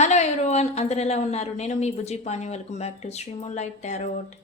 Hello everyone, అందరు ఎలా ఉన్నారు? నేను మీ Bujji Pani. Welcome back to Srimoon light tarot.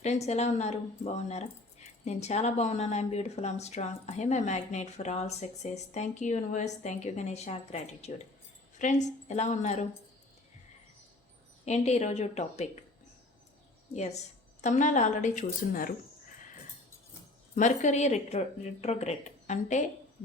Friends, ఎలా ఉన్నారు? బాగున్నారా? నేను చాలా బాగున్నాను. I'm beautiful, I'm strong, I am a magnet for all success. Thank you universe, thank you Ganesha, gratitude. Friends, ఎలా ఉన్నారు? ఏంటి ఈరోజు టాపిక్? ఎస్, తమ్నాలు ఆల్రెడీ చూస్తున్నారు. మర్కరీ రిట్రోగ్రెడ్ అంటే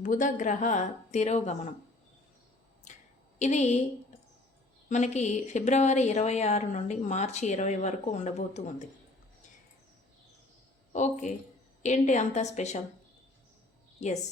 బుధ గ్రహ తిరోగమనం. ఇది మనకి ఫిబ్రవరి 26 నుండి మార్చి 20 వరకు ఉండబోతూ ఉంది. ఓకే, ఏంటి అంత స్పెషల్? ఎస్,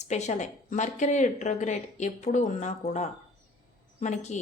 స్పెషలే. మర్కరీ రిట్రోగ్రేడ్ ఎప్పుడు ఉన్నా కూడా మనకి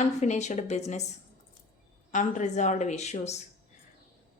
unfinished business, unresolved issues,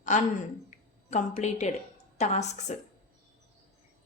uncompleted tasks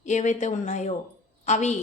ఏవైతే ఉన్నాయో అవి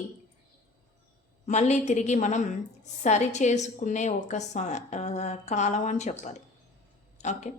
మళ్ళీ తిరిగి మనం సరి చేసుకునే ఒక కాలం అని చెప్పాలి. ఓకే,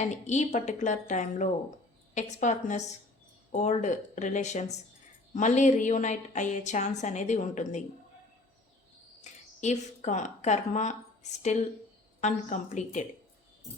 అండ్ ఈ పర్టికులర్ టైంలో ఎక్స్ పార్ట్నర్స్, ఓల్డ్ రిలేషన్స్ మళ్ళీ రీయూనైట్ అయ్యే ఛాన్స్ అనేది ఉంటుంది. ఇఫ్ కర్మ స్టిల్ అన్కంప్లీటెడ్,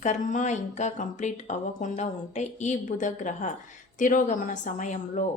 కర్మ ఇంకా కంప్లీట్ అవ్వకుండా ఉంటే ఈ బుధ గ్రహ తిరోగమన సమయంలో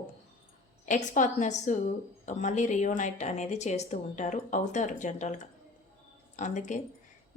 ఎక్స్ పార్ట్నర్స్ మళ్ళీ రియూనైట్ అనేది చేస్తూ అవుతారు జనరల్గా. అందుకే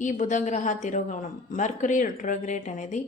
ఈ బుధగ్రహ తిరోగమనం, మర్కరీ రిట్రోగ్రేట్ అనేది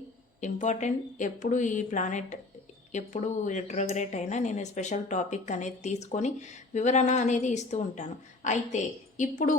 ఇంపార్టెంట్. ఎప్పుడు ఈ ప్లానెట్ ఎప్పుడు రిట్రోగ్రేట్ అయినా నేను స్పెషల్ టాపిక్ అనేది తీసుకొని వివరణ అనేది ఇస్తూ ఉంటాను. అయితే ఇప్పుడు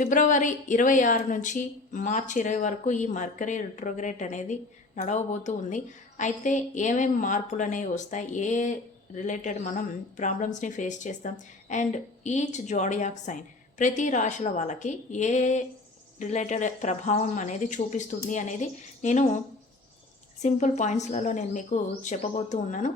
ఫిబ్రవరి 26 నుంచి మార్చి 20 వరకు ఈ మర్కరీ రిట్రోగ్రేట్ అనేది నడవబోతూ ఉంది. అయితే ఏమేమి మార్పులు అనేవి వస్తాయి, ఏ రిలేటెడ్ మనం ప్రాబ్లమ్స్ని ఫేస్ చేస్తాం, అండ్ ఈచ్ జోడియాక్ సైన్, ప్రతి రాశుల వాళ్ళకి ఏ రిలేటెడ్ ప్రభావం అనేది చూపిస్తుంది అనేది నేను సింపుల్ పాయింట్స్లలో నేను మీకు చెప్పబోతూ ఉన్నాను.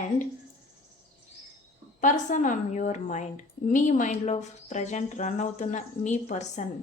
And person on your mind, మీ మైండ్లో ప్రజెంట్ రన్ అవుతున్న మీ పర్సన్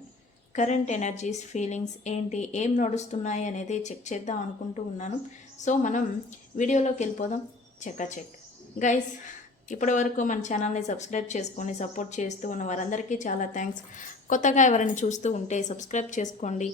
కరెంట్ ఎనర్జీస్, ఫీలింగ్స్ ఏంటి, ఏం నడుస్తున్నాయి అనేది చెక్ చేద్దాం అనుకుంటూ ఉన్నాను. సో మనం వీడియోలోకి వెళ్ళిపోదాం. చెక్ గైస్, ఇప్పటి వరకు మన ఛానల్ని సబ్స్క్రైబ్ చేసుకొని సపోర్ట్ చేస్తూ ఉన్న వారందరికీ చాలా థ్యాంక్స్. కొత్తగా ఎవరైనా చూస్తూ ఉంటే సబ్స్క్రైబ్ చేసుకోండి,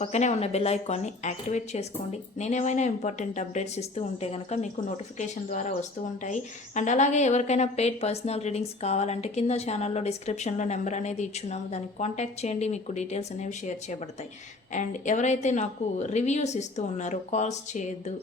పక్కనే ఉన్న బెల్ ఐకాన్ని యాక్టివేట్ చేసుకోండి. నేనేమైనా ఇంపార్టెంట్ అప్డేట్స్ ఇస్తూ ఉంటే కనుక మీకు నోటిఫికేషన్ ద్వారా వస్తూ ఉంటాయి. అండ్ అలాగే ఎవరికైనా పెయిడ్ పర్సనల్ రీడింగ్స్ కావాలంటే కింద ఛానల్లో డిస్క్రిప్షన్లో నెంబర్ అనేది ఇచ్చున్నాము, దానికి కాంటాక్ట్ చేయండి, మీకు డీటెయిల్స్ అనేవి షేర్ చేయబడతాయి. అండ్ ఎవరైతే నాకు రివ్యూస్ ఇస్తూ ఉన్నారో కాల్స్ చేయొద్దు,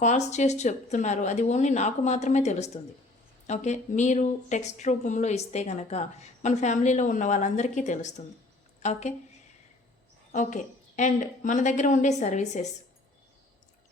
కాల్స్ చేసి చెప్తున్నారు, అది ఓన్లీ నాకు మాత్రమే తెలుస్తుంది. ఓకే, మీరు టెక్స్ట్ రూపంలో ఇస్తే కనుక మన ఫ్యామిలీలో ఉన్న వాళ్ళందరికీ తెలుస్తుంది. ఓకే, అండ్ మన దగ్గర ఉండే services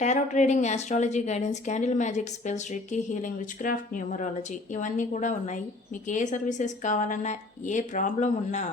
tarot reading, astrology guidance, candle magic, spells, Reiki healing, witchcraft, numerology, ఇవన్నీ కూడా ఉన్నాయి. మీకు ఏ సర్వీసెస్ కావాలన్నా, ఏ ప్రాబ్లం ఉన్నా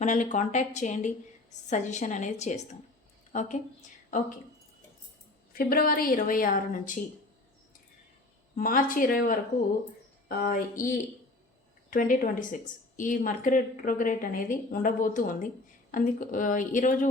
మనల్ని కాంటాక్ట్ చేయండి, సజెషన్ అనేది చేస్తాం. ఓకే, ఫిబ్రవరి 26 నుంచి మార్చి 20 వరకు ఈ 2026 ఈ మర్కరీ రిట్రోగ్రేడ్ అనేది ఉండబోతూ ఉంది. అందుకు ఈరోజు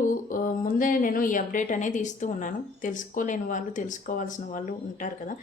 ముందే నేను ఈ అప్డేట్ అనేది ఇస్తూ ఉన్నాను. తెలుసుకోలేని వాళ్ళు, తెలుసుకోవాల్సిన వాళ్ళు ఉంటారు కదా,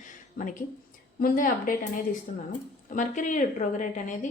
మనకి ముందే అప్డేట్ అనేది ఇస్తున్నాను. మర్కరీ రిట్రోగ్రేడ్ అనేది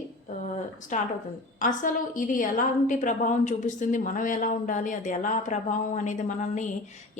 స్టార్ట్ అవుతుంది. అసలు ఇది ఎలాంటి ప్రభావం చూపిస్తుంది, మనం ఎలా ఉండాలి, అది ఎలా ప్రభావం అనేది మనల్ని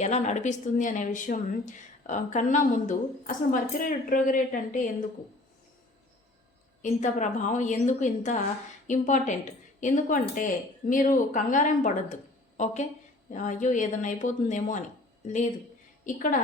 ఎలా నడిపిస్తుంది అనే విషయం కన్నా ముందు అసలు మర్కరీ రిట్రోగ్రేడ్ అంటే ఎందుకు ఇంత ప్రభావం, ఎందుకు ఇంత ఇంపార్టెంట్, ఎందుకు అంటే మీరు కంగారేం పడద్దు. ఓకే, అయ్యో ఏదన్నా అయిపోతుందేమో అని లేదు. ఇక్కడ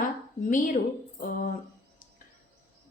మీరు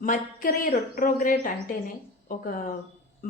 మర్కరీ రిట్రోగ్రేడ్ అంటేనే ఒక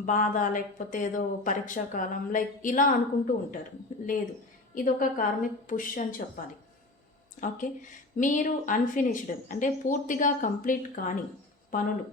బాధ, లేకపోతే ఏదో పరీక్షా కాలం లైక్ ఇలా అనుకుంటూ ఉంటారు. లేదు, ఇది ఒక కార్మిక్ పుష్ అని చెప్పాలి. ఓకే, మీరు అన్ఫినిష్డ్ అంటే పూర్తిగా కంప్లీట్ కాని పనులు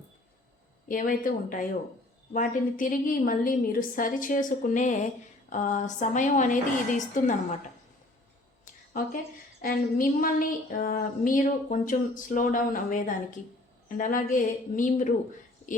ఏవైతే ఉంటాయో వాటిని తిరిగి మళ్ళీ మీరు సరి చేసుకునే సమయం అనేది ఇది ఇస్తుందన్నమాట. ఓకే, అండ్ మిమ్మల్ని మీరు కొంచెం స్లో డౌన్ అవ్వేదానికి, అండ్ అలాగే మీరు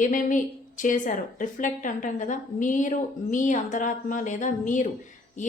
ఏమేమి చేశారో రిఫ్లెక్ట్ అంటాం కదా, మీరు మీ అంతరాత్మ లేదా మీరు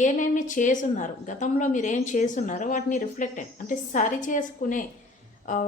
ఏమేమి చేసున్నారు, గతంలో మీరు ఏం చేస్తున్నారో వాటిని రిఫ్లెక్ట్ అంటే సరి చేసుకునే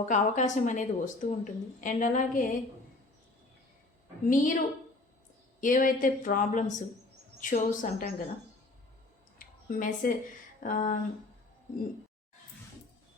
ఒక అవకాశం అనేది వస్తూ ఉంటుంది. అండ్ అలాగే మీరు ఏవైతే ప్రాబ్లమ్స్ షోస్ అంటాం కదా, మెసేజ్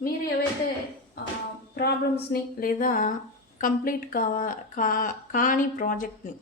మీరు ఏవైతే ప్రాబ్లమ్స్ని లేదా కంప్లీట్ కాని ప్రాజెక్ట్ని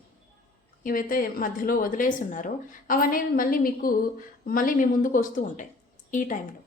ఏవైతే మధ్యలో వదిలేసి ఉన్నారో అవన్నీ మళ్ళీ మీ ముందుకు వస్తూ ఉంటాయి ఈ టైంలో.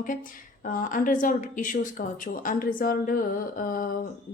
ఓకే, అన్రిజాల్వ్డ్ ఇష్యూస్ కావచ్చు, అన్రిజాల్వ్డ్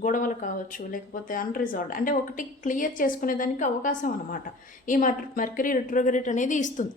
గొడవలు కావచ్చు, లేకపోతే అన్రిజాల్వ్డ్ అంటే ఒకటి క్లియర్ చేసుకునేదానికి అవకాశం అన్నమాట ఈ మర్కరీ రెట్రోగ్రేడ్ అనేది ఇస్తుంది.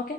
ఓకే,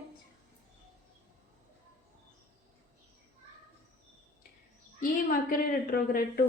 ఈ మర్కరీ రెట్రోగ్రేడ్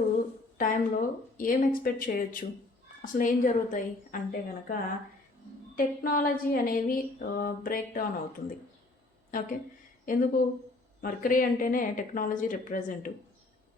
టైంలో ఏం ఎక్స్పెక్ట్ చేయొచ్చు, అసలు ఏం జరుగుతాయి అంటే కనుక టెక్నాలజీ అనేది బ్రేక్ డౌన్ అవుతుంది. ఓకే, ఎందుకు? మర్కరీ అంటేనే టెక్నాలజీ రిప్రజెంటివ్.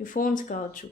ఈ ఫోన్స్ కావచ్చు,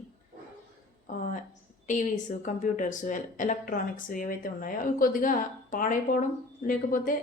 టీవీస్, కంప్యూటర్స్, ఎలక్ట్రానిక్స్ ఏవైతే ఉన్నాయో అవి కొద్దిగా పాడైపోవడం, లేకపోతే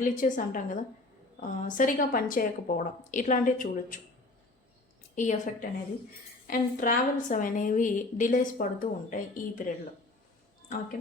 గ్లిచెస్ అంటాం కదా, సరిగా పనిచేయకపోవడం, ఇట్లాంటివి చూడొచ్చు ఈ ఎఫెక్ట్ అనేది. అండ్ ట్రావెల్స్ అనేవి డిలేస్ పడుతూ ఉంటాయి ఈ పీరియడ్లో. ఓకే,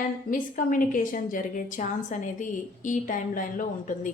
అండ్ మిస్కమ్యూనికేషన్ జరిగే ఛాన్స్ అనేది ఈ టైం లైన్లో ఉంటుంది.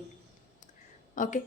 ఓకే,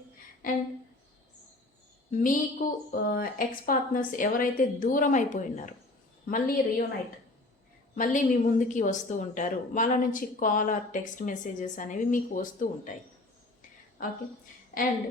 అండ్ మీకు ఎక్స్ పార్ట్నర్స్ ఎవరైతే దూరం అయిపోయినారో మళ్ళీ రియూనైట్, మళ్ళీ మీ ముందుకి వస్తూ ఉంటారు. వాళ్ళ నుంచి కాల్ ఆర్ టెక్స్ట్ మెసేజెస్ అనేవి మీకు వస్తూ ఉంటాయి. ఓకే, అండ్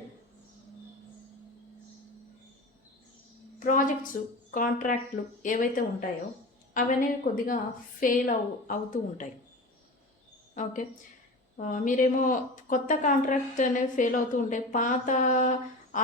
ప్రాజెక్ట్స్, కాంట్రాక్ట్లు ఏవైతే ఉంటాయో అవనేవి కొద్దిగా ఫెయిల్ అవుతూ ఉంటాయి. ఓకే, మీరేమో కొత్త కాంట్రాక్ట్ అనేవి ఫెయిల్ అవుతూ ఉంటాయి. పాత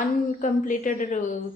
అన్కంప్లీటెడ్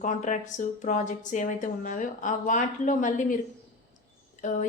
కాంట్రాక్ట్స్, ప్రాజెక్ట్స్ ఏవైతే ఉన్నాయో వాటిలో మళ్ళీ మీరు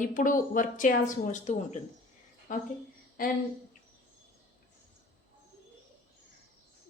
ఇప్పుడు వర్క్ చేయాల్సి వస్తూ ఉంటుంది. ఓకే, అండ్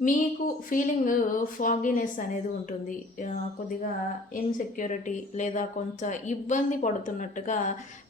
మీకు ఫీలింగ్ ఫాగినెస్ అనేది ఉంటుంది, కొద్దిగా ఇన్సెక్యూరిటీ లేదా కొంత ఇబ్బంది పడుతున్నట్టుగా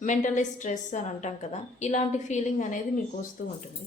మెంటలీ స్ట్రెస్ అని అంటాం కదా, ఇలాంటి ఫీలింగ్ అనేది మీకు వస్తూ ఉంటుంది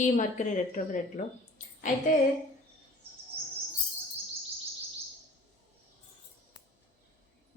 ఈ మర్కరీ రెట్రోగ్రేడ్లో. అయితే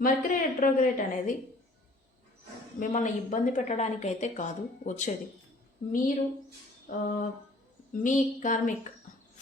మర్కరీ రెట్రోగ్రేడ్ అనేది మిమ్మల్ని ఇబ్బంది పెట్టడానికైతే కాదు వచ్చేది. మీరు మీ కార్మిక్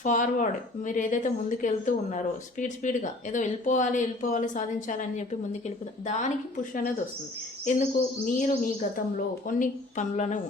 ఫార్వర్డ్, మీరు ఏదైతే ముందుకు వెళ్తూ ఉన్నారో స్పీడ్గా ఏదో వెళ్ళిపోవాలి సాధించాలని చెప్పి ముందుకు వెళ్ళిపోతారు, దానికి పుష్ అనేది వస్తుంది. ఎందుకు? మీరు మీ గతంలో కొన్ని పనులను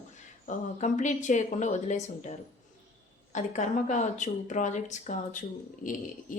కంప్లీట్ చేయకుండా వదిలేసి ఉంటారు. అది కర్మ కావచ్చు, ప్రాజెక్ట్స్ కావచ్చు,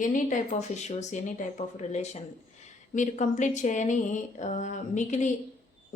any type of issues, any type of relation, మీరు కంప్లీట్ చేయని మిగిలి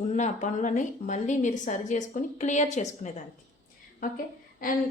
ఉన్న పనులని మళ్ళీ మీరు సరి చేసుకొని క్లియర్ చేసుకునేదానికి. ఓకే, అండ్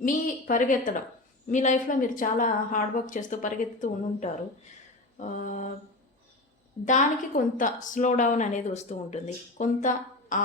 మీ పరిగెత్తడం, మీ లైఫ్లో మీరు చాలా హార్డ్ వర్క్ చేస్తూ పరిగెత్తుతూ ఉంటారు, దానికి కొంత స్లో డౌన్ అనేది వస్తూ ఉంటుంది, కొంత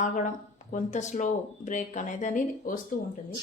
ఆగడం, కొంత స్లో బ్రేక్ అనేది వస్తూ ఉంటుంది.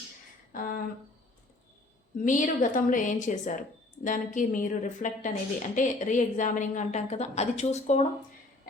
మీరు గతంలో ఏం చేశారు దానికి మీరు రిఫ్లెక్ట్ అనేది అంటే రీఎగ్జామినింగ్ అంటాం కదా, అది చూసుకోవడం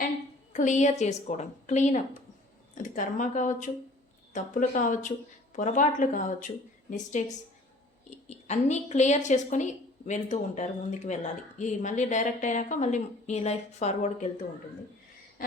అండ్ క్లియర్ చేసుకోవడం, క్లీనప్. అది కర్మ కావచ్చు, తప్పులు కావచ్చు, పొరపాట్లు కావచ్చు, మిస్టేక్స్ అన్నీ క్లియర్ చేసుకొని వెళ్తూ ఉంటారు, ముందుకు వెళ్ళాలి. ఈ మళ్ళీ డైరెక్ట్ అయినాక మళ్ళీ మీ లైఫ్ ఫార్వర్డ్కి వెళ్తూ ఉంటుంది.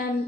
అండ్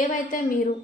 ఏవైతే మీరు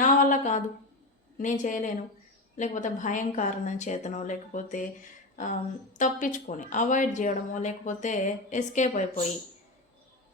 నా వల్ల కాదు, నేను చేయలేను, లేకపోతే భయం కారణం చేతనో, లేకపోతే తప్పించుకొని అవాయిడ్ చేయడమో, లేకపోతే ఎస్కేప్ అయిపోయి,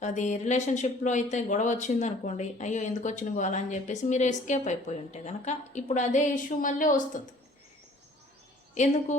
అది రిలేషన్షిప్లో అయితే గొడవ వచ్చిందనుకోండి, అయ్యో ఎందుకు వచ్చిన గోల అని చెప్పేసి మీరు ఎస్కేప్ అయిపోయి ఉంటే కనుక ఇప్పుడు అదే ఇష్యూ మళ్ళీ వస్తుంది. ఎందుకు?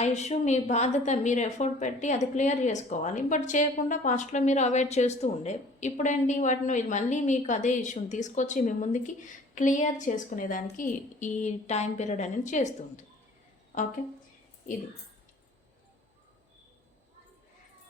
ఆ ఇష్యూ మీ బాధ్యత, మీరు ఎఫర్ట్ పెట్టి అది క్లియర్ చేసుకోవాలి, బట్ చేయకుండా పాస్ట్లో మీరు అవాయిడ్ చేస్తూ ఉండే, ఇప్పుడేంటి వాటిని మళ్ళీ మీకు అదే ఇష్యూని తీసుకొచ్చి మీ ముందుకి క్లియర్ చేసుకునేదానికి ఈ టైం పీరియడ్ అనేది చేస్తుంది. ఓకే, ఇది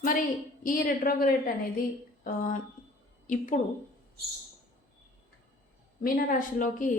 మరి ఈ రెట్రోగ్రేడ్ అనేది ఇప్పుడు మీనరాశిలోకి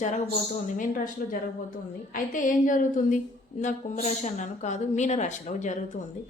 జరగబోతుంది, మీనరాశిలో జరగబోతుంది. అయితే ఏం జరుగుతుంది? నాకు కుంభరాశి అన్నాను, కాదు, మీనరాశిలో జరుగుతుంది.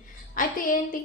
అయితే ఏంటి?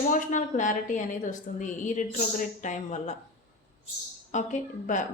ఎమోషనల్ క్లారిటీ అనేది వస్తుంది ఈ రెట్రోగ్రేడ్ టైం వల్ల. ఓకే,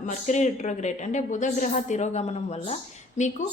మర్కరీ రెట్రోగ్రేడ్ అంటే బుధగ్రహ తిరోగమనం వల్ల మీకు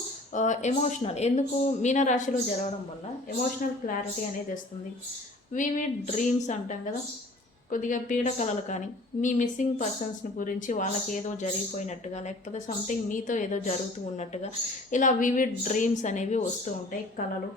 ఎమోషనల్, ఎందుకు? మీనరాశిలో జరగడం వల్ల ఎమోషనల్ క్లారిటీ అనేది వస్తుంది. వివిడ్ డ్రీమ్స్ అంటాం కదా, కొద్దిగా పీడకలలు కానీ మీ మిస్సింగ్ పర్సన్స్ని గురించి వాళ్ళకి ఏదో జరిగిపోయినట్టుగా లేకపోతే సంథింగ్ మీతో ఏదో జరుగుతూ ఉన్నట్టుగా ఇలా వివిడ్ డ్రీమ్స్ అనేవి వస్తూ ఉంటాయి, కళలు.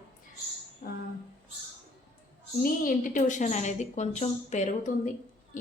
మీ ఇంట్యూషన్ అనేది కొంచెం పెరుగుతుంది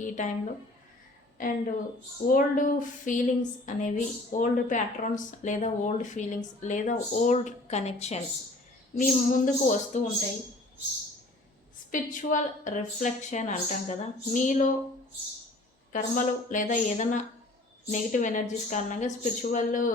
ఈ టైంలో. అండ్ ఓల్డ్ ఫీలింగ్స్ అనేవి, ఓల్డ్ ప్యాట్రన్స్ లేదా ఓల్డ్ ఫీలింగ్స్ లేదా ఓల్డ్ కనెక్షన్స్ మీ ముందుకు వస్తూ ఉంటాయి. స్పిరిచువల్ రిఫ్లెక్షన్ అంటాం కదా, మీలో కర్మలు లేదా ఏదైనా నెగిటివ్ ఎనర్జీస్ కారణంగా స్పిరిచువల్గా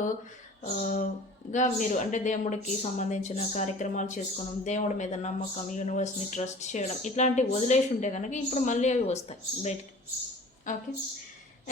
మీరు అంటే దేవుడికి సంబంధించిన కార్యక్రమాలు చేసుకోవడం, దేవుడి మీద నమ్మకం, యూనివర్స్ని ట్రస్ట్ చేయడం ఇట్లాంటివి వదిలేసి ఉంటే కనుక ఇప్పుడు మళ్ళీ అవి వస్తాయి బయటికి. ఓకే.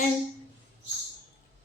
అండ్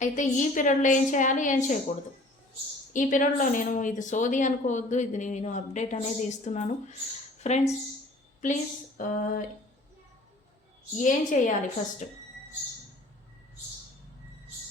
అయితే ఈ పీరియడ్లో ఏం చేయాలి, ఏం చేయకూడదు, ఈ పీరియడ్లో నేను ఇది సోది అనుకోవద్దు, ఇది నేను అప్డేట్ అనేది ఇస్తున్నాను ఫ్రెండ్స్. ప్లీజ్ ఏం చేయాలి, ఫస్ట్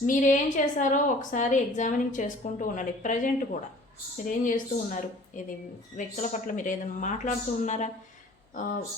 మీరేం చేశారో ఒకసారి ఎగ్జామినింగ్ చేసుకుంటూ ఉండండి. ప్రజెంట్ కూడా మీరేం చేస్తూ ఉన్నారు, ఇది వ్యక్తుల పట్ల మీరు ఏదైనా మాట్లాడుతూ ఉన్నారా,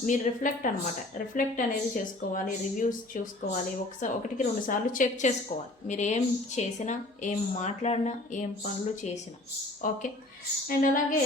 మీరు రిఫ్లెక్ట్ అనేది చేసుకోవాలి, రివ్యూస్ చూసుకోవాలి, ఒకటికి 2 సార్లు చెక్ చేసుకోవాలి మీరు ఏం చేసినా, ఏం మాట్లాడినా, ఏం పనులు చేసినా. ఓకే. అండ్ అలాగే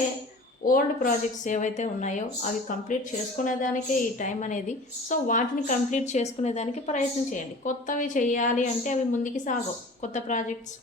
ఓల్డ్ ప్రాజెక్ట్స్ ఏవైతే ఉన్నాయో అవి కంప్లీట్ చేసుకునేదానికే ఈ టైం అనేది. సో వాటిని కంప్లీట్ చేసుకునేదానికి ప్రయత్నం చేయండి. కొత్తవి చేయాలి అంటే అవి ముందుకు సాగవు. కొత్త ప్రాజెక్ట్స్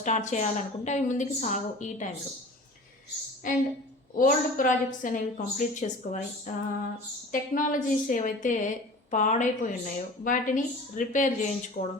స్టార్ట్ చేయాలనుకుంటే అవి ముందుకు సాగవు ఈ టైంలో. అండ్ ఓల్డ్ ప్రాజెక్ట్స్ అనేవి కంప్లీట్ చేసుకోవాలి. టెక్నాలజీస్ ఏవైతే పాడైపోయి ఉన్నాయో వాటిని రిపేర్ చేయించుకోవడం,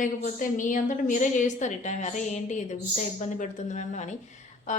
లేకపోతే మీ అంతటా మీరే చేస్తారు ఈ టైం. అరే ఏంటి ఇది ఇంత ఇబ్బంది పెడుతుంది నన్ను అని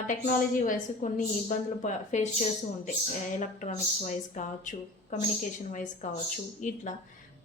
టెక్నాలజీ వైస్ కొన్ని ఇబ్బందులు ఫేస్ చేస్తూ ఉంటాయి. ఎలక్ట్రానిక్స్ వైజ్ కావచ్చు, కమ్యూనికేషన్ వైజ్ కావచ్చు, ఇట్లా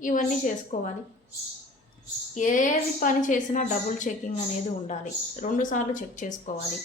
ఇవన్నీ చేసుకోవాలి. ఏది పని చేసినా డబుల్ చెకింగ్ అనేది ఉండాలి, 2 సార్లు చెక్ చేసుకోవాలి.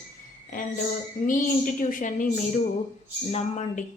అండ్ మీ ఇంట్యూషన్ని మీరు నమ్మండి.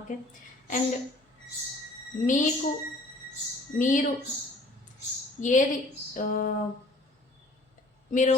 ఓకే. అండ్ మీరు ఏది మీరు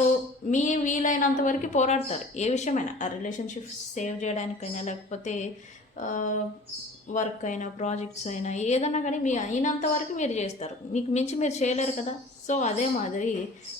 మీ వీలైనంత వరకు పోరాడతారు ఏ విషయమైనా, ఆ రిలేషన్షిప్ సేవ్ చేయడానికైనా, లేకపోతే వర్క్ అయినా, ప్రాజెక్ట్స్ అయినా, ఏదైనా కానీ మీ అయినంత వరకు మీరు చేస్తారు. మీకు మించి మీరు చేయలేరు కదా. సో అదే మాదిరి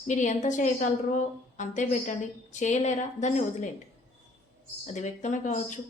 మీరు ఎంత చేయగలరో అంతే పెట్టండి. చేయలేరా దాన్ని వదిలేయండి. అది వ్యక్తులు కావచ్చు,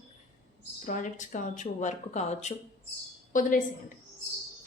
ప్రాజెక్ట్స్ కావచ్చు, వర్క్ కావచ్చు, వదిలేసేయండి.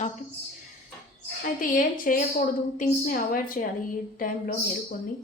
ఓకే. అయితే ఏం చేయకూడదు, థింగ్స్ని అవాయిడ్ చేయాలి ఈ టైంలో. మీరు కొన్ని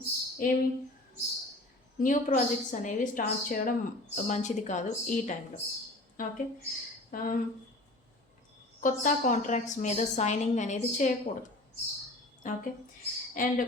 న్యూ ప్రాజెక్ట్స్ అనేవి స్టార్ట్ చేయడం మంచిది కాదు ఈ టైంలో. ఓకే. కొత్త కాంట్రాక్ట్స్ మీద సైనింగ్ అనేది చేయకూడదు. ఓకే. అండ్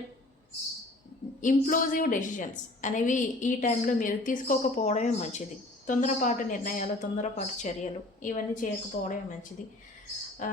ఇంప్లోజివ్ డెసిషన్స్ అనేవి ఈ టైంలో మీరు తీసుకోకపోవడమే మంచిది. తొందరపాటు నిర్ణయాలు, తొందరపాటు చర్యలు ఇవన్నీ చేయకపోవడమే మంచిది.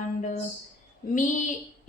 అండ్ మీ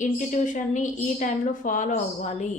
ఇంట్యూషన్ని ఈ టైంలో ఫాలో అవ్వాలి.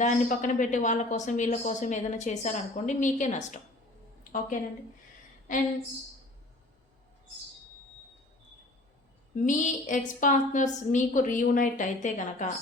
దాన్ని పక్కన పెట్టి వాళ్ళ కోసం వీళ్ళ కోసం ఏదైనా చేశారనుకోండి మీకే నష్టం. ఓకేనండి. అండ్ మీ ఎక్స్ పార్ట్నర్స్ మీకు రీయునైట్ అయితే కనుక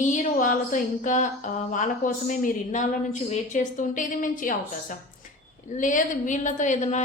మీరు వాళ్ళతో ఇంకా వాళ్ళ కోసమే మీరు ఇన్నాళ్ళ నుంచి వెయిట్ చేస్తూ ఉంటే ఇది మంచి అవకాశం. లేదు వీళ్ళతో ఏదైనా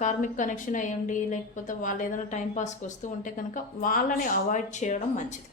కార్మిక్ కనెక్షన్ అయ్యండి, లేకపోతే వాళ్ళు ఏదైనా టైంపాస్కి వస్తూ ఉంటే కనుక వాళ్ళని అవాయిడ్ చేయడం మంచిది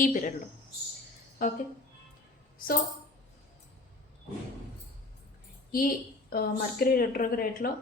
ఈ పీరియడ్లో. ఓకే. సో ఈ మర్కరీ రెట్రోగ్రేడ్లో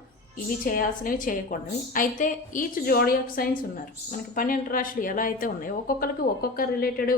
ఇవి చేయాల్సినవి, చేయకూడనివి. అయితే ఈచ్ జోడియాక్ సైన్స్ ఉన్నారు మనకి 12 రాశులు ఎలా అయితే ఉన్నాయో ఒక్కొక్కరికి ఒక్కొక్క రిలేటెడ్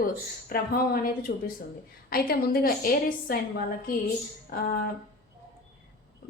ప్రభావం అనేది చూపిస్తుంది. అయితే ముందుగా ఏరిస్ సైన్ వాళ్ళకి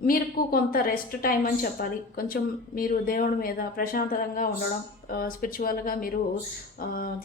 మీకు కొంత రెస్ట్ టైం అని చెప్పాలి. కొంచెం మీరు దేవుడి మీద ప్రశాంతంగా ఉండడం, స్పిరిచువల్గా మీరు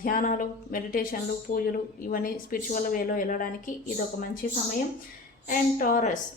ధ్యానాలు, మెడిటేషన్లు, పూజలు ఇవన్నీ స్పిరిచువల్ వేలో వెళ్ళడానికి ఇది ఒక మంచి సమయం. అండ్ టారస్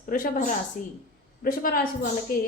వృషభ రాశి వాళ్ళకి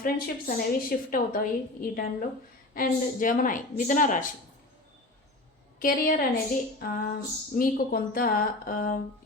ఫ్రెండ్షిప్స్ అనేవి షిఫ్ట్ అవుతాయి ఈ టైంలో. అండ్ జెమిని మిథున రాశి కెరియర్ అనేది మీకు కొంత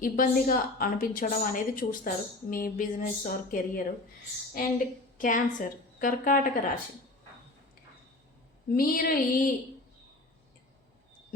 ఇబ్బందిగా అనిపించడం అనేది చూస్తారు మీ business or career. And cancer కర్కాటక రాశి మీరు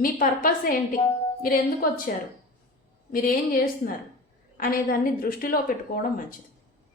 మీ పర్పస్ ఏంటి, మీరు ఎందుకు వచ్చారు, మీరు ఏం చేస్తున్నారు అనేదాన్ని దృష్టిలో పెట్టుకోవడం మంచిది.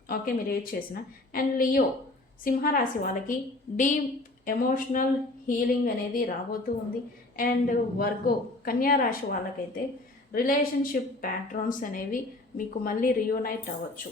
ఓకే. మీరు ఏది చేసినా. అండ్ లియో సింహరాశి వాళ్ళకి డీప్ ఎమోషనల్ హీలింగ్ అనేది రాబోతూ ఉంది. అండ్ వర్గో కన్యా రాశి వాళ్ళకైతే రిలేషన్షిప్ ప్యాట్రన్స్ అనేవి మీకు మళ్ళీ రియూనైట్ అవ్వచ్చు.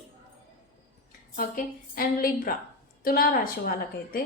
ఓకే. అండ్ లిబ్రా తులారాశి వాళ్ళకైతే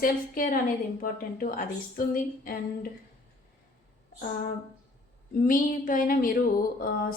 సెల్ఫ్ కేర్ అనేది ఇంపార్టెంట్, అది ఇస్తుంది. అండ్ మీ పైన మీరు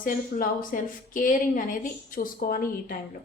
సెల్ఫ్ లవ్, సెల్ఫ్ కేరింగ్ అనేది చూసుకోవాలి ఈ టైంలో.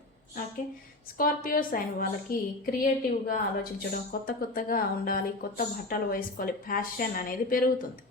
ఓకే. స్కార్పియో సైన్ వాళ్ళకి క్రియేటివ్గా ఆలోచించడం, కొత్తగా ఉండాలి, కొత్త బట్టలు వేసుకోవాలి, ప్యాషన్ అనేది పెరుగుతుంది.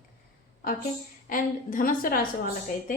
ఓకే. అండ్ ధనుస్సు రాశి వాళ్ళకైతే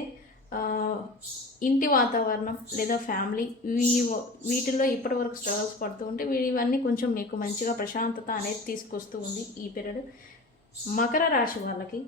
ఇంటి వాతావరణం లేదా ఫ్యామిలీ వీటిల్లో ఇప్పటి వరకు స్ట్రగుల్స్ పడుతూ ఉంటే ఇవన్నీ కొంచెం మీకు మంచిగా ప్రశాంతత అనేది తీసుకొస్తూ ఉంది ఈ పీరియడ్. మకర రాశి వాళ్ళకి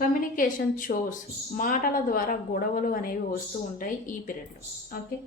కమ్యూనికేషన్ షోస్, మాటల ద్వారా గొడవలు అనేవి వస్తూ ఉంటాయి ఈ పీరియడ్లో. ఓకే.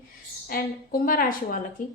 అండ్ కుంభరాశి వాళ్ళకి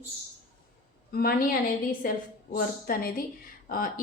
మనీ అనేది, సెల్ఫ్ వర్త్ అనేది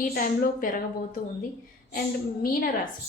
ఈ టైంలో పెరగబోతూ ఉంది. అండ్ మీనరాశి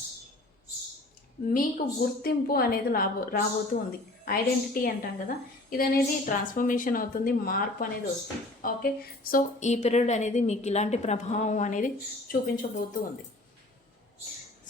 మీకు గుర్తింపు అనేది రాబోతూ ఉంది. ఐడెంటిటీ అంటాం కదా, ఇది అనేది ట్రాన్స్ఫర్మేషన్ అవుతుంది, మార్పు అనేది వస్తుంది. ఓకే. సో ఈ పీరియడ్ అనేది మీకు ఇలాంటి ప్రభావం అనేది చూపించబోతూ ఉంది.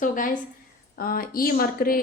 సో గైస్, ఈ మర్కరీ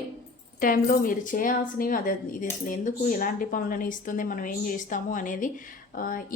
టైంలో మీరు చేయాల్సినవి అదే, ఇది అసలు ఎందుకు ఇలాంటి పనులను ఇస్తుంది, మనం ఏం చేస్తాము అనేది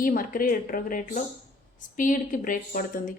ఈ మర్కరీ రెట్రోగ్రేడ్లో స్పీడ్కి బ్రేక్ పడుతుంది.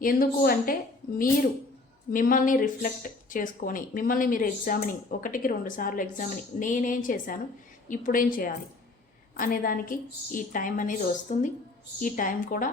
ఎందుకు అంటే మీరు మిమ్మల్ని రిఫ్లెక్ట్ చేసుకొని మిమ్మల్ని మీరు ఎగ్జామినింగ్, 1-2 సార్లు ఎగ్జామినింగ్, నేనేం చేశాను, ఇప్పుడేం చేయాలి అనేదానికి ఈ టైం అనేది వస్తుంది. ఈ టైం కూడా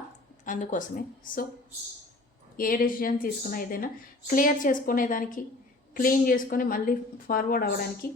అందుకోసమే. సో ఏ డెసిషన్ తీసుకున్నా ఏదైనా క్లియర్ చేసుకునేదానికి, క్లీన్ చేసుకొని మళ్ళీ ఫార్వర్డ్ అవ్వడానికి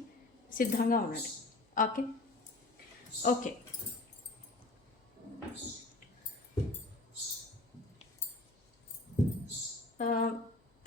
సిద్ధంగా ఉండండి. Okay. Okay.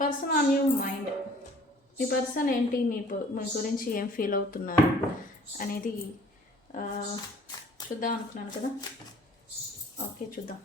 Person on your mind, me person ఏంటి, మీ గురించి ఏం ఫీల్ అవుతున్నారు అనేది చూద్దాం అనుకున్నాను కదా. ఓకే, చూద్దాం.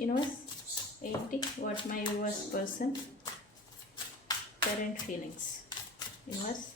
యూనివర్స్ ఏంటి, what my yours person current feelings, universe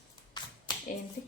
ఏంటి.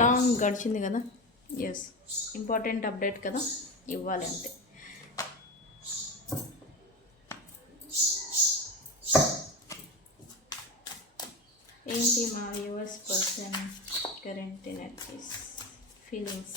లాంగ్ గడిచింది కదా, ఎస్, ఇంపార్టెంట్ అప్డేట్ కదా, ఇవ్వాలి అంతే. ఏంటి మా viewers person current energies, feelings.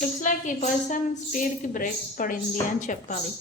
Looks like ఈ పర్సన్ స్పీడ్కి బ్రేక్ పడింది అని చెప్పాలి.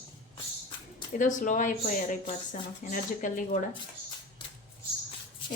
ఏదో స్లో అయిపోయారు ఈ పర్సన్ ఎనర్జికల్లీ కూడా.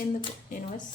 ఎందుకు universe?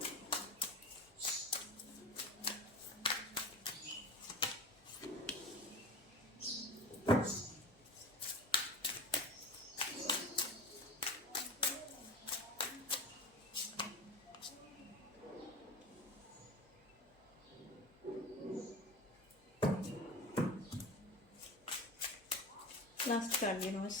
Last card, universe.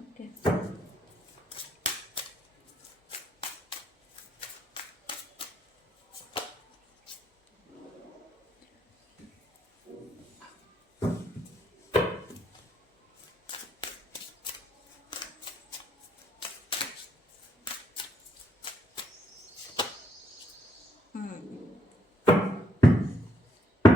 Okay.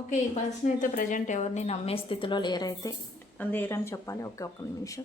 Okay, ఈ పర్సన్ అయితే ప్రజెంట్ ఎవరిని నమ్మే స్థితిలో లేరని చెప్పాలి. ఓకే, ఒక్క నిమిషం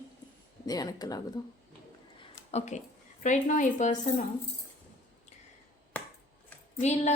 వెనక్కి లాగుదు. ఓకే, రైట్ నో ఈ పర్సన్ వీళ్ళ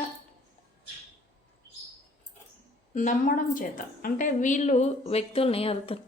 నమ్మడం చేత, అంటే వీళ్ళు వ్యక్తుల్ని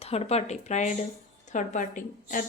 third party pride, third party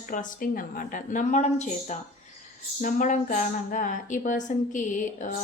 trusting అనమాట, నమ్మడం కారణంగా ఈ పర్సన్కి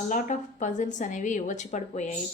లాట్ ఆఫ్ పజిల్స్ అనేవి వచ్చి పడిపోయాయి.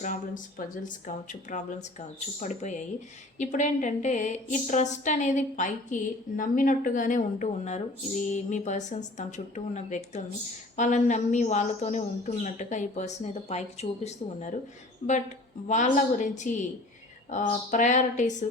పజిల్స్ కావచ్చు పడిపోయాయి. ఇప్పుడు ఏంటంటే ఈ ట్రస్ట్ అనేది పైకి నమ్మినట్టుగానే ఉంటూ ఉన్నారు. ఇది మీ పర్సన్స్ తన చుట్టూ ఉన్న వ్యక్తుల్ని వాళ్ళని నమ్మి వాళ్ళతోనే ఉంటున్నట్టుగా ఈ పర్సన్ ఏదో పైకి చూపిస్తూ ఉన్నారు. బట్ వాళ్ళ గురించి ప్రయారిటీస్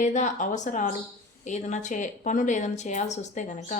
లేదా అవసరాలు పనులు ఏదైనా చేయాల్సి వస్తే కనుక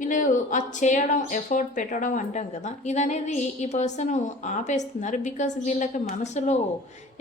వీళ్ళు అది చేయడం, ఎఫర్ట్ పెట్టడం అంటాం కదా, ఇదనేది ఈ పర్సన్ ఆపేస్తున్నారు. బికాస్ వీళ్ళకి మనసులో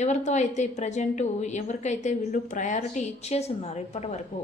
ఎవరికైతే వీళ్ళు ప్రయారిటీ ఇచ్చేసి ఉన్నారు ఇప్పటి వరకు,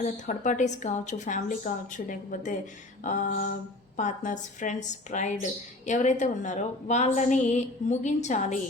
అదే థర్డ్ పార్టీస్ కావచ్చు, ఫ్యామిలీ కావచ్చు, లేకపోతే పార్ట్నర్స్, ఫ్రెండ్స్, ప్రైడ్ ఎవరైతే ఉన్నారో వాళ్ళని ముగించాలి,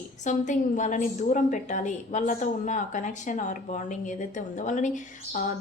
వాళ్ళని దూరం పెట్టాలి, వాళ్ళతో ఉన్న కనెక్షన్ ఆర్ బాండింగ్ ఏదైతే ఉందో వాళ్ళని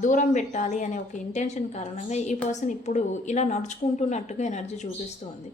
దూరం పెట్టాలి అనే ఒక ఇంటెన్షన్ కారణంగా ఈ పర్సన్ ఇప్పుడు ఇలా నడుచుకుంటున్నట్టుగా ఎనర్జీ చూపిస్తుంది.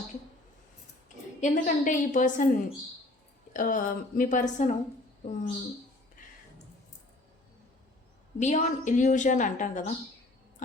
ఓకే, ఎందుకంటే ఈ పర్సన్ మీ పర్సను బియాండ్ ఇల్యూజన్ అంటాం కదా,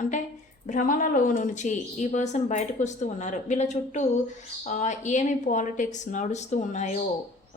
అంటే భ్రమలలో నుంచి ఈ పర్సన్ బయటకు వస్తూ ఉన్నారు. వీళ్ళ చుట్టూ ఏమి పాలిటిక్స్ నడుస్తూ ఉన్నాయో,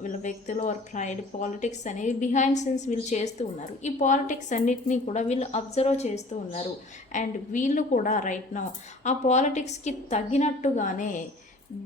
వీళ్ళ వ్యక్తులు ఆర్ ప్రైడ్ పాలిటిక్స్ అనేవి బిహైండ్ సీన్స్ వీళ్ళు చేస్తూ ఉన్నారు. ఈ పాలిటిక్స్ అన్నిటినీ కూడా వీళ్ళు అబ్జర్వ్ చేస్తూ ఉన్నారు. అండ్ వీళ్ళు కూడా రైట్ నౌ ఆ పాలిటిక్స్కి తగినట్టుగానే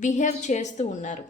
బిహేవ్ చేస్తూ ఉన్నారు.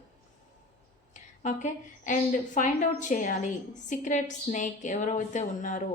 ఓకే, అండ్ ఫైండ్ అవుట్ చేయాలి సీక్రెట్ స్నేక్ ఎవరైతే ఉన్నారో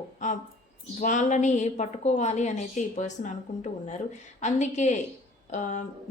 వాళ్ళని పట్టుకోవాలి అనేది ఈ పర్సన్ అనుకుంటూ ఉన్నారు. అందుకే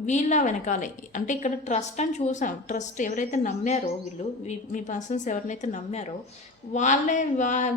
వీళ్ళ వెనకాలే, అంటే ఇక్కడ ట్రస్ట్ అని చూసాం, ట్రస్ట్ ఎవరైతే నమ్మారో మీ పర్సన్స్ ఎవరినైతే నమ్మారో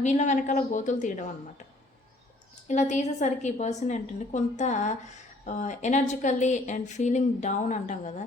వీళ్ళ వెనకాల గోతులు తీయడం అనమాట. ఇలా తీసేసరికి ఈ పర్సన్ ఏంటంటే కొంత ఎనర్జికల్లీ అండ్ ఫీలింగ్ డౌన్ అంటాం కదా,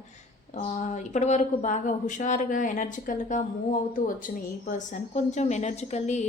ఇప్పటి వరకు బాగా హుషారుగా ఎనర్జికల్గా మూవ్ అవుతూ వచ్చిన ఈ పర్సన్ కొంచెం ఎనర్జికల్లీ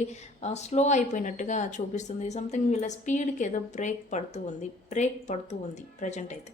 స్లో అయిపోయినట్టుగా చూపిస్తుంది. వీళ్ళ స్పీడ్కి ఏదో బ్రేక్ పడుతూ ఉంది ప్రజెంట్ అయితే.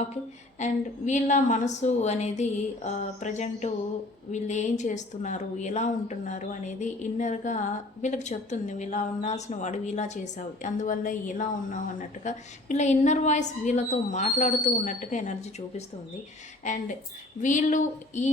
ఓకే, అండ్ వీళ్ళ మనసు అనేది ప్రజెంట్ వీళ్ళు ఏం చేస్తున్నారు, ఎలా ఉంటున్నారు అనేది ఇన్నర్గా వీళ్ళకి చెప్తుంది. ఇలా ఉండాల్సిన వాడు ఇలా చేసావు, అందువల్ల ఎలా ఉన్నావు అన్నట్టుగా వీళ్ళ ఇన్నర్ వాయిస్ వీళ్ళతో మాట్లాడుతూ ఉన్నట్టుగా ఎనర్జీ చూపిస్తుంది. అండ్ వీళ్ళు ఈ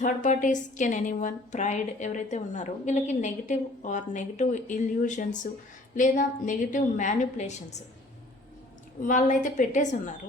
థర్డ్ పార్టీస్ ఎనీవన్ ప్రైడ్ ఎవరైతే ఉన్నారో వీళ్ళకి నెగిటివ్ ఇల్యూషన్స్ లేదా నెగిటివ్ మ్యానిపులేషన్స్ వాళ్ళైతే పెట్టేసి ఉన్నారు.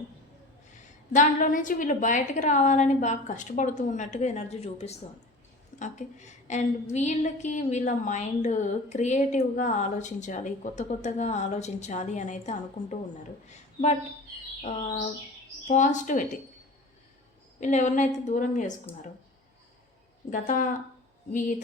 దాంట్లో నుంచి వీళ్ళు బయటకు రావాలని బాగా కష్టపడుతూ ఉన్నట్టుగా ఎనర్జీ చూపిస్తుంది. ఓకే, అండ్ వీళ్ళ మైండ్ క్రియేటివ్గా ఆలోచించాలి, కొత్తగా ఆలోచించాలి అని అయితే అనుకుంటూ ఉన్నారు. బట్ పాజిటివిటీ వీళ్ళు ఎవరినైతే దూరం చేసుకున్నారో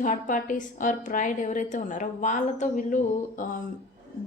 థర్డ్ పార్టీస్ ఆర్ ప్రైడ్ ఎవరైతే ఉన్నారో వాళ్ళతో వీళ్ళు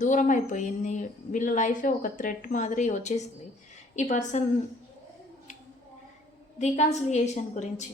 దూరం అయిపోయింది. వీళ్ళ లైఫే ఒక థ్రెట్ మాదిరి వచ్చేసింది. ఈ పర్సన్ రీకాన్సిలియేషన్ గురించి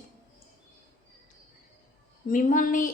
మిమ్మల్ని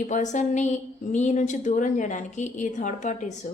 ఈ పర్సన్ని మీ నుంచి దూరం చేయడానికి ఈ థర్డ్ పార్టీస్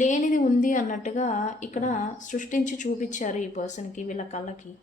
లేనిది ఉంది అన్నట్టుగా ఇక్కడ సృష్టించి చూపించారు ఈ పర్సన్కి, వీళ్ళ కళ్ళకి.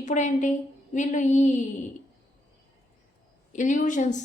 ఇప్పుడేంటి వీళ్ళు ఈ ఇల్యూషన్స్,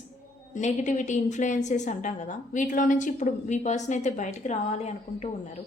నెగిటివిటీ, ఇన్ఫ్లుయెన్సెస్ అంటాం కదా, వీటిలో నుంచి ఇప్పుడు ఈ పర్సన్ అయితే బయటికి రావాలి అనుకుంటూ ఉన్నారు.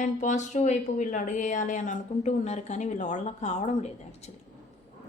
అండ్ పాజిటివ్ వైపు వీళ్ళు అడిగేయాలి అని అనుకుంటూ ఉన్నారు, కానీ వాళ్ళ కావడం లేదు యాక్చువల్లీ.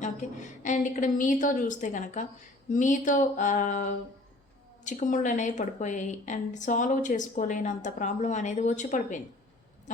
ఓకే, అండ్ ఇక్కడ మీతో చూస్తే కనుక మీతో చిక్కుముళ్ళు అనేవి పడిపోయాయి అండ్ సాల్వ్ చేసుకోలేనంత ప్రాబ్లం అనేది వచ్చి పడిపోయింది.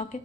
ఓకే,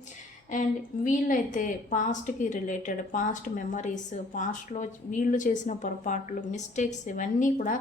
అండ్ వీళ్ళైతే పాస్ట్కి రిలేటెడ్ పాస్ట్ మెమరీస్, పాస్ట్లో వీళ్ళు చేసిన పొరపాట్లు, మిస్టేక్స్ ఇవన్నీ కూడా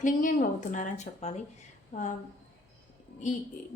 క్లింగింగ్ అవుతున్నారని చెప్పాలి. ఈ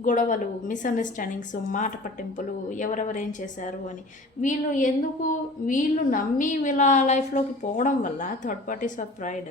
గొడవలు, మిస్అండర్స్టాండింగ్స్, మాట పట్టింపులు, ఎవరెవరు ఏం చేశారు అని వీళ్ళు నమ్మి వీళ్ళ లైఫ్లోకి పోవడం వల్ల థర్డ్ పార్టీస్ ఆఫ్ ప్రైడ్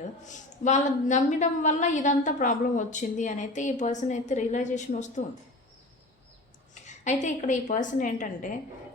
వాళ్ళు నమ్మడం వల్ల ఇదంతా ప్రాబ్లం వచ్చింది అని అయితే ఈ పర్సన్ అయితే రియలైజేషన్ వస్తుంది. అయితే ఇక్కడ ఈ పర్సన్ ఏంటంటే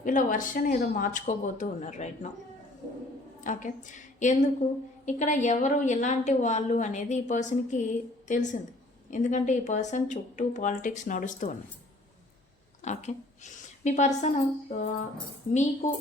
వీళ్ళ వర్షన్ ఏదో మార్చుకోబోతూ ఉన్నారు రైట్ నౌ. ఓకే. ఎందుకు? ఇక్కడ ఎవరు ఎలాంటి వాళ్ళు అనేది ఈ పర్సన్‌కి తెలిసింది. ఎందుకంటే ఈ పర్సన్ చుట్టూ పాలిటిక్స్ నడుస్తూ ఉన్నాయి. ఓకే. మీ పర్సను మీకు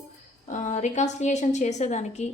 రికన్సిలియేషన్ చేసేదానికి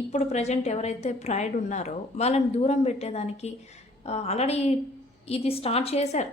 ఇప్పుడు ప్రెజెంట్ ఎవరైతే ప్రైడ్ ఉన్నారో వాళ్ళని దూరం పెట్టేదానికి ఆల్రెడీ ఇది స్టార్ట్ చేశారు.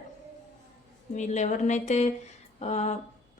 వీళ్ళు ఎవరినైతే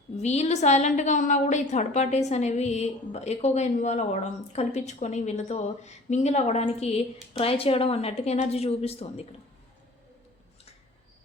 వీళ్ళు సైలెంట్గా ఉన్నా కూడా ఈ థర్డ్ పార్టీస్ అనేవి ఎక్కువగా ఇన్వాల్వ్ అవ్వడం, కల్పించుకొని వీళ్ళతో మింగిల్ అవ్వడానికి ట్రై చేయడం అన్నట్టుగా ఎనర్జీ చూపిస్తుంది ఇక్కడ.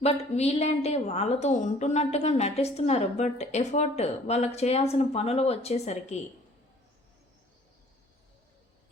బట్ వీళ్ళేంటి వాళ్ళతో ఉంటున్నట్టుగా నటిస్తున్నారు. బట్ ఎఫర్ట్ వాళ్ళకి చేయాల్సిన పనులు వచ్చేసరికి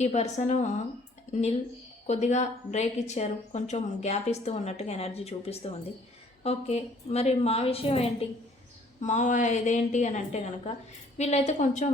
ఈ పర్సను కొద్దిగా బ్రేక్ ఇచ్చారు, కొంచెం గ్యాప్ ఇస్తూ ఉన్నట్టుగా ఎనర్జీ చూపిస్తూ ఉంది. ఓకే, మరి మా విషయం ఏంటి, మా ఇదేంటి అని అంటే కనుక వీళ్ళైతే కొంచెం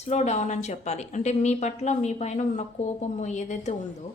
స్లో డౌన్ అని చెప్పాలి. అంటే మీ పట్ల మీ పైన ఉన్న కోపము ఏదైతే ఉందో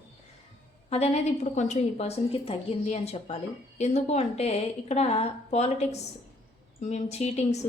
అదనేది ఇప్పుడు కొంచెం ఈ పర్సన్కి తగ్గింది అని చెప్పాలి. ఎందుకు అంటే ఇక్కడ పాలిటిక్స్, మేము చీటింగ్స్,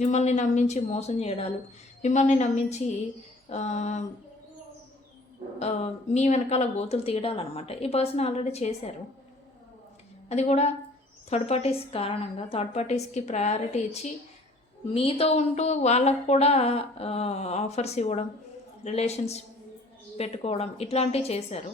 మిమ్మల్ని నమ్మించి మోసం చేయడాలు, మిమ్మల్ని నమ్మించి మీ వెనకాల గోతులు తీయడాలన్నమాట ఈ పర్సన్ ఆల్రెడీ చేశారు. అది కూడా థర్డ్ పార్టీస్ కారణంగా థర్డ్ పార్టీస్కి ప్రయారిటీ ఇచ్చి మీతో ఉంటూ వాళ్ళకు కూడా ఆఫర్స్ ఇవ్వడం, రిలేషన్స్ పెట్టుకోవడం ఇట్లాంటివి చేశారు.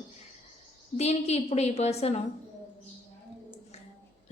దీనికి ఇప్పుడు ఈ పర్సన్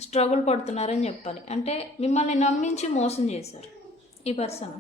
స్ట్రగుల్ పడుతున్నారని చెప్పాలి. అంటే మిమ్మల్ని నమ్మించి మోసం చేశారు ఈ పర్సన్,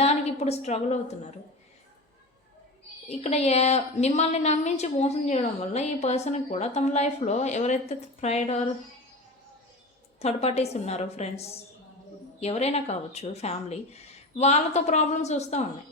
దానికి ఇప్పుడు స్ట్రగుల్ అవుతున్నారు. ఇక్కడ మిమ్మల్ని నమ్మించి మోసం చేయడం వల్ల ఈ పర్సన్కి కూడా తమ లైఫ్లో ఎవరైతే ప్రైడ్ ఆర్ థర్డ్ పార్టీస్ ఉన్నారో, ఫ్రెండ్స్ ఎవరైనా కావచ్చు, ఫ్యామిలీ, వాళ్ళతో ప్రాబ్లమ్స్ వస్తూ ఉన్నాయి.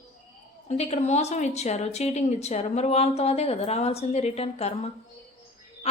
అంటే ఇక్కడ మోసం ఇచ్చారు, చీటింగ్ ఇచ్చారు, మరి వాళ్ళతో అదే కదా రావాల్సింది, రిటర్న్ కర్మ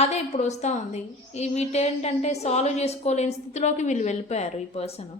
అదే ఇప్పుడు వస్తూ ఉంది. ఈ వీటేంటంటే సాల్వ్ చేసుకోలేని స్థితిలోకి వీళ్ళు వెళ్ళిపోయారు. ఈ పర్సన్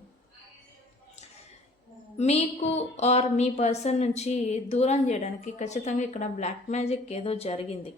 మీకు ఆర్ మీ పర్సన్ నుంచి దూరం చేయడానికి ఖచ్చితంగా ఇక్కడ బ్లాక్ మ్యాజిక్ ఏదో జరిగింది.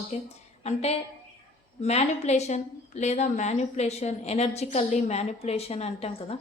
ఓకే, అంటే మ్యానిపులేషన్ లేదా మ్యానిపులేషన్, ఎనర్జికల్లీ మ్యానిపులేషన్ అంటాం కదా,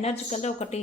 ఎనర్జికల్లీ ఒకటి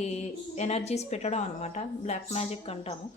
ఎనర్జీస్ పెట్టడం అనమాట, బ్లాక్ మ్యాజిక్ అంటాము.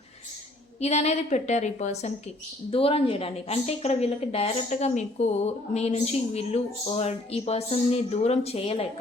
ఇది అనేది పెట్టారు ఈ పర్సన్కి దూరం చేయడానికి. అంటే ఇక్కడ వీళ్ళకి డైరెక్ట్గా మీకు మీ నుంచి వీళ్ళు ఈ పర్సన్ని దూరం చేయలేక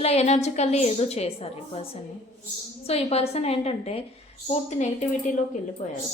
ఇలా ఎనర్జికల్లీ ఏదో చేశారు ఈ పర్సన్ని. సో ఈ పర్సన్ ఏంటంటే పూర్తి నెగిటివిటీలోకి వెళ్ళిపోయారు.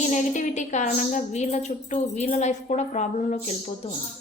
ఈ నెగిటివిటీ కారణంగా వీళ్ళ చుట్టూ వీళ్ళ లైఫ్ కూడా ప్రాబ్లంలోకి వెళ్ళిపోతూ ఉంది.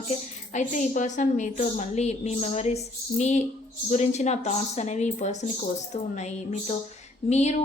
ఓకే, అయితే ఈ పర్సన్ మీతో మళ్ళీ మీ మెమరీస్, మీ గురించిన థాట్స్ అనేవి ఈ పర్సన్కి వస్తూ ఉన్నాయి. మీతో మీరు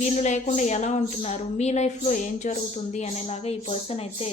వీళ్ళు లేకుండా ఎలా ఉంటున్నారు, మీ లైఫ్లో ఏం జరుగుతుంది అనేలాగా ఈ పర్సన్ అయితే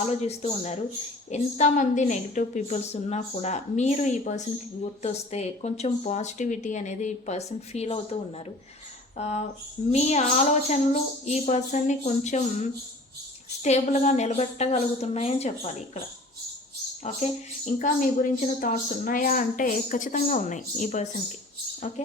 ఆలోచిస్తూ ఉన్నారు. ఎంతమంది నెగిటివ్ పీపుల్స్ ఉన్నా కూడా మీరు ఈ పర్సన్కి గుర్తొస్తే కొంచెం పాజిటివిటీ అనేది ఈ పర్సన్ ఫీల్ అవుతూ ఉన్నారు. మీ ఆలోచనలు ఈ పర్సన్ని కొంచెం స్టేబుల్గా నిలబెట్టగలుగుతున్నాయని చెప్పాలి ఇక్కడ. ఓకే, ఇంకా మీ గురించిన థాట్స్ ఉన్నాయా అంటే ఖచ్చితంగా ఉన్నాయి ఈ పర్సన్కి. ఓకే,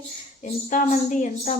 ఎంత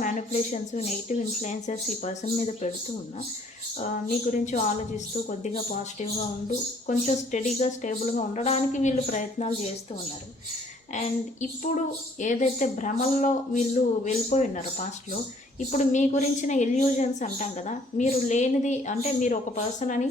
మ్యానిపులేషన్స్, నెగిటివ్ ఇన్ఫ్లుయెన్సెస్ ఈ పర్సన్ మీద పెడుతూ ఉన్నా మీ గురించి ఆలోచిస్తూ కొద్దిగా పాజిటివ్గా ఉండు, కొంచెం స్టడీగా స్టేబుల్గా ఉండడానికి వీళ్ళు ప్రయత్నాలు చేస్తూ ఉన్నారు. అండ్ ఇప్పుడు ఏదైతే భ్రమల్లో వీళ్ళు వెళ్ళిపోయి ఉన్నారో పాస్ట్లో, ఇప్పుడు మీ గురించిన ఇల్యూజన్స్ అంటాం కదా, మీరు లేనిది అంటే మీరు ఒక పర్సన్ అని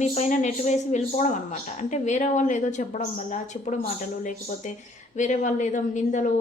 మీ పైన నెట్ వేసి వెళ్ళిపోవడం అనమాట. అంటే వేరే వాళ్ళు ఏదో చెప్పడం వల్ల, చెప్పుడు మాటలు, లేకపోతే వేరే వాళ్ళు ఏదో నిందలు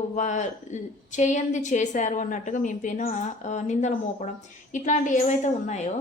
చేయంది చేశారు అన్నట్టుగా మీ పైన నిందలు మోపడం, ఇట్లాంటివి ఏవైతే ఉన్నాయో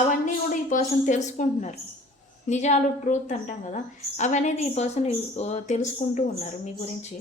అవన్నీ కూడా ఈ పర్సన్ తెలుసుకుంటున్నారు. నిజాలు, ట్రూత్ అంటాం కదా, అవనేది ఈ పర్సన్ తెలుసుకుంటూ ఉన్నారు మీ గురించి.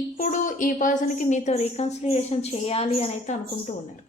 ఇప్పుడు ఈ పర్సన్కి మీతో రీకన్సిలియేషన్ చేయాలి అని అయితే అనుకుంటూ ఉన్నారు.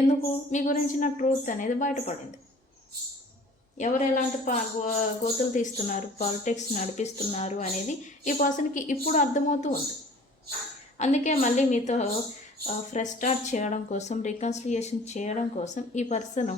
ఎందుకు? మీ గురించిన ట్రూత్ అనేది బయటపడింది. ఎవరు ఎలాంటి గోతులు తీస్తున్నారు, పాలిటిక్స్ నడిపిస్తున్నారు అనేది ఈ పర్సన్కి ఇప్పుడు అర్థమవుతూ ఉంది. అందుకే మళ్ళీ మీతో ఫ్రెష్ స్టార్ట్ చేయడం కోసం, రీకన్సిలియేషన్ చేయడం కోసం ఈ పర్సన్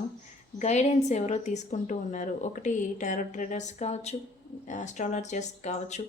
గైడెన్స్ ఎవరో తీసుకుంటూ ఉన్నారు. ఒకటి టారో ట్రేడర్స్ కావచ్చు, అస్ట్రాలజర్స్ కావచ్చు,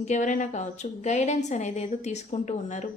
ఇంకెవరైనా కావచ్చు, గైడెన్స్ అనేది ఏదో తీసుకుంటూ ఉన్నారు.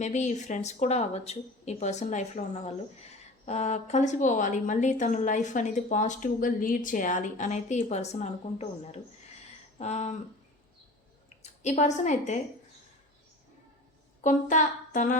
మేబీ ఫ్రెండ్స్ కూడా అవ్వచ్చు ఈ పర్సన్ లైఫ్లో ఉన్న వాళ్ళు. కలిసిపోవాలి, మళ్ళీ తన లైఫ్ అనేది పాజిటివ్గా లీడ్ చేయాలి అని అయితే ఈ పర్సన్ అనుకుంటూ ఉన్నారు. ఈ పర్సన్ అయితే కొంత తన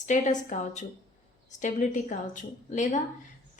స్టేటస్ కావచ్చు, స్టెబిలిటీ కావచ్చు, లేదా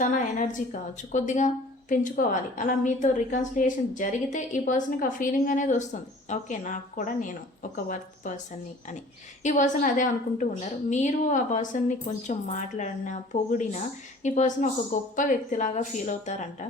తన ఎనర్జీ కావచ్చు కొద్దిగా పెంచుకోవాలి. అలా మీతో రికన్సిలియేషన్ జరిగితే ఈ పర్సన్కి ఆ ఫీలింగ్ అనేది వస్తుంది, ఓకే నాకు కూడా నేను ఒక వర్త్ పర్సన్ని అని. ఈ పర్సన్ అదే అనుకుంటూ ఉన్నారు. మీరు ఆ పర్సన్ని కొంచెం మాట్లాడినా పొగిడినా ఈ పర్సన్ ఒక గొప్ప వ్యక్తిలాగా ఫీల్ అవుతారంట.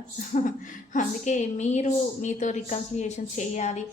అందుకే మీరు మీతో రికన్సిలియేషన్ చేయాలి.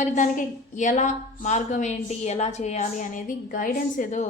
మరి దానికి ఎలా మార్గం ఏంటి, ఎలా చేయాలి అనేది గైడెన్స్ ఏదో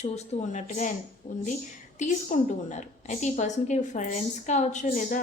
చూస్తూ ఉన్నట్టుగా ఉంది, తీసుకుంటూ ఉన్నారు. అయితే ఈ పర్సన్కి ఫ్రెండ్స్ కావచ్చు లేదా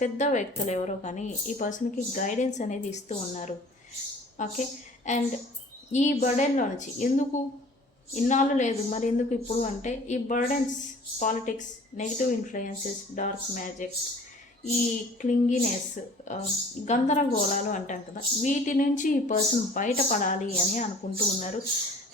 పెద్ద వ్యక్తులు ఎవరో కానీ ఈ పర్సన్కి గైడెన్స్ అనేది ఇస్తూ ఉన్నారు. ఓకే, అండ్ ఈ బర్డెన్లో నుంచి ఎందుకు ఇన్నాళ్ళు లేదు మరి ఎందుకు ఇప్పుడు అంటే ఈ burdens, politics, negative influences, dark magic, ఈ క్లింగినెస్, గందరగోళాలు అంటాం కదా, వీటి నుంచి ఈ పర్సన్ బయటపడాలి అని అనుకుంటూ ఉన్నారు.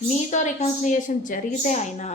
మీతో రికన్సిలియేషన్ జరిగితే అయినా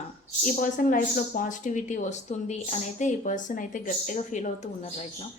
ఈ పర్సన్ లైఫ్లో పాజిటివిటీ వస్తుంది అని అయితే ఈ పర్సన్ అయితే గట్టిగా ఫీల్ అవుతూ ఉన్నారు రైట్ నౌ.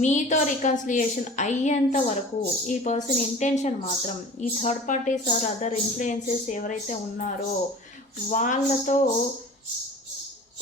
మీతో రికన్సిలియేషన్ అయ్యేంత వరకు ఈ పర్సన్ ఇంటెన్షన్ మాత్రం ఈ third parties or other influences ఎవరైతే ఉన్నారో వాళ్ళతో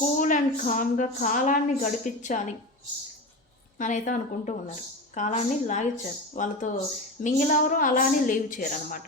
కూల్ అండ్ కామ్గా కాలాన్ని గడిపించాలి అని అయితే అనుకుంటూ ఉన్నారు. కాలాన్ని లాగించారు, వాళ్ళతో మింగిల్ అవరు, అలా అని లీవ్ చేయరు అనమాట.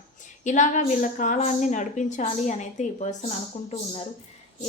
ఇలాగా వీళ్ళ కాలాన్ని నడిపించాలి అని అయితే ఈ పర్సన్ అనుకుంటూ ఉన్నారు.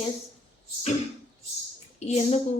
ఎస్, ఎందుకు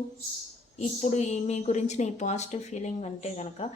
ఇప్పుడు మీ గురించిన ఈ పాజిటివ్ ఫీలింగ్ అంటే కనుక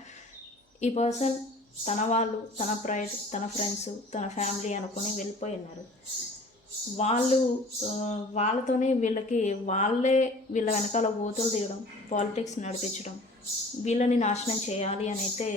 ఈ పర్సన్ తన వాళ్ళు, తన ప్రైడ్, తన ఫ్రెండ్స్, తన ఫ్యామిలీ అనుకుని వెళ్ళిపోయి ఉన్నారు. వాళ్ళతోనే వాళ్ళే వీళ్ళ వెనకాల గోతులు తీయడం, పాలిటిక్స్ నడిపించడం, వీళ్ళని నాశనం చేయాలి అని అయితే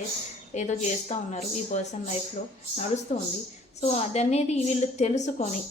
ఏదో చేస్తూ ఉన్నారు. ఈ పర్సన్ లైఫ్లో నడుస్తూ ఉంది. సో అదనేది వీళ్ళు తెలుసుకొని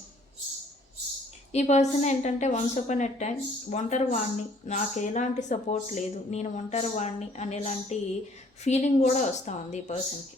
ఈ పర్సన్ ఏంటంటే వన్స్ అపాన్ ఎ టైం ఒంటరి వాడిని, నాకు ఎలాంటి సపోర్ట్ లేదు, నేను ఒంటరి వాడిని అనేలాంటి ఫీలింగ్ కూడా వస్తూ ఉంది ఈ పర్సన్కి.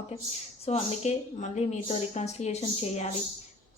ఓకే, సో అందుకే మళ్ళీ మీతో రికన్సిలియేషన్ చేయాలి.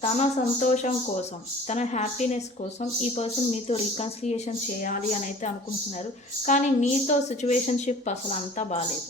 తన సంతోషం కోసం, తన హ్యాపీనెస్ కోసం ఈ పర్సన్ మీతో రికన్సిలియేషన్ చేయాలి అని అయితే అనుకుంటున్నారు. కానీ మీతో సిచ్యువేషన్షిప్ అసలు అంతా బాగాలేదు,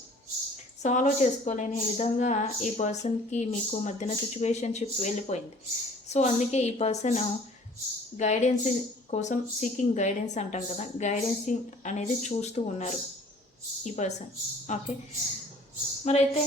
సాల్వ్ చేసుకోలేని విధంగా ఈ పర్సన్కి మీకు మధ్యన సిచ్యువేషన్షిప్ వెళ్ళిపోయింది. సో అందుకే ఈ పర్సన్ గైడెన్స్ కోసం సీకింగ్ గైడెన్స్ అంటాం కదా, గైడెన్సింగ్ అనేది చూస్తూ ఉన్నారు ఈ పర్సన్. ఓకే, మరైతే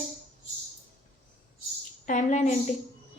టైం లైన్ ఏంటి,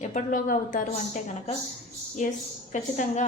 ఎప్పటిలోగా అవుతారు అంటే కనుక ఎస్, ఖచ్చితంగా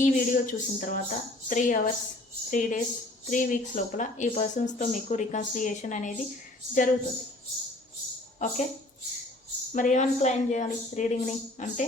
ఈ వీడియో చూసిన తర్వాత 3 hours, 3 days, 3 weeks లోపల ఈ పర్సన్స్తో మీకు రికన్సిలియేషన్ అనేది జరుగుతుంది. ఓకే, మరి ఏమని ప్లాన్ చేయాలి రీడింగ్ని అంటే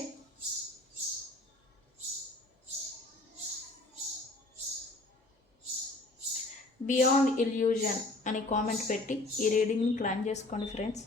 బియాండ్ ఇల్యూజన్ అని కామెంట్ పెట్టి ఈ రీడింగ్ని ప్లాన్ చేసుకోండి ఫ్రెండ్స్.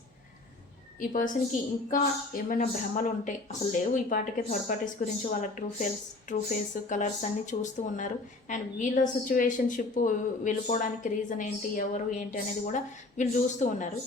ఈ పర్సన్కి ఇంకా ఏమైనా భ్రమలు ఉంటే అసలు లేవు, ఈ పాటికే థర్డ్ పార్టీస్ గురించి వాళ్ళ ట్రూ ఫేస్ కలర్స్ అన్నీ చూస్తూ ఉన్నారు. అండ్ వీళ్ళ సిచ్యువేషన్షిప్ వెళ్ళిపోవడానికి రీజన్ ఏంటి, ఎవరు ఏంటి అనేది కూడా వీళ్ళు చూస్తూ ఉన్నారు.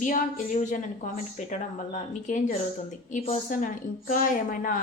బియాండ్ ఇల్యూజన్ అని కామెంట్ పెట్టడం వల్ల మీకేం జరుగుతుంది, ఈ పర్సన్ ఇంకా ఏమైనా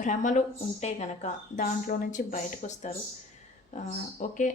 భ్రమలు ఉంటే కనుక దాంట్లో నుంచి బయటకు వస్తారు. ఓకే,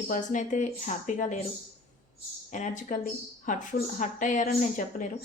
ఈ పర్సన్ అయితే హ్యాపీగా లేరు, ఎనర్జికల్లీ హర్ట్ అయ్యారని నేను చెప్పలేరు.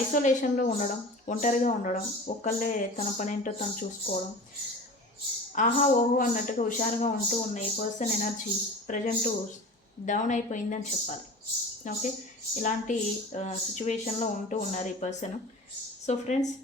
ఐసోలేషన్లో ఉండడం, ఒంటరిగా ఉండడం, ఒక్కళ్ళే తన పనేంటో తను చూసుకోవడం, ఆహా ఓహో అన్నట్టుగా హుషారుగా ఉంటూ ఉన్న ఈ పర్సన్ ఎనర్జీ ప్రజెంట్ డౌన్ అయిపోయిందని చెప్పాలి. ఓకే, ఇలాంటి సిచ్యువేషన్లో ఉంటూ ఉన్నారు ఈ పర్సన్. సో ఫ్రెండ్స్,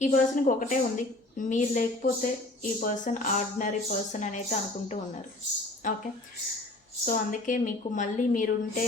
ఈ పర్సన్కి ఒకటే ఉంది, మీరు లేకపోతే ఈ పర్సన్ ఆర్డినరీ పర్సన్ అని అయితే అనుకుంటూ ఉన్నారు. ఓకే, సో అందుకే మీకు మళ్ళీ మీరుంటే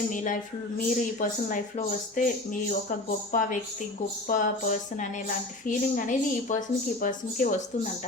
మీరు ఈ పర్సన్ లైఫ్లో వస్తే మీ ఒక గొప్ప వ్యక్తి, గొప్ప పర్సన్ అనేలాంటి ఫీలింగ్ అనేది ఈ పర్సన్కి వస్తుందంట.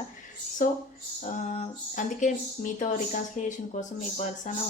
సో అందుకే మీతో రికన్సిలియేషన్ కోసం ఈ పర్సన్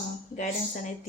గైడెన్స్ అనేది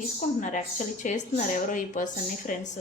తీసుకుంటున్నారు యాక్చువల్లీ చేస్తున్నారు ఎవరో ఈ పర్సన్ని ఫ్రెండ్స్.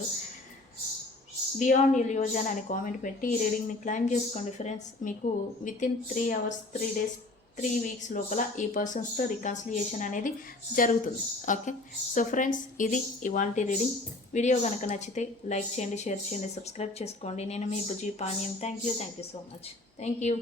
బియాండ్ ఇల్యూజన్ అని కామెంట్ పెట్టి ఈ రీడింగ్ని క్లైమ్ చేసుకోండి ఫ్రెండ్స్. మీకు వితిన్ 3 hours, 3 days, 3 weeks లోపల ఈ పర్సన్స్తో రికన్సిలియేషన్ అనేది జరుగుతుంది. ఓకే, సో ఫ్రెండ్స్, ఇది ఇవాల్టి రీడింగ్. వీడియో కనుక నచ్చితే లైక్ చేయండి, షేర్ చేయండి, సబ్స్క్రైబ్ చేసుకోండి. నేను మీ బుజ్జి పానీయం. Thank you so much. Thank you.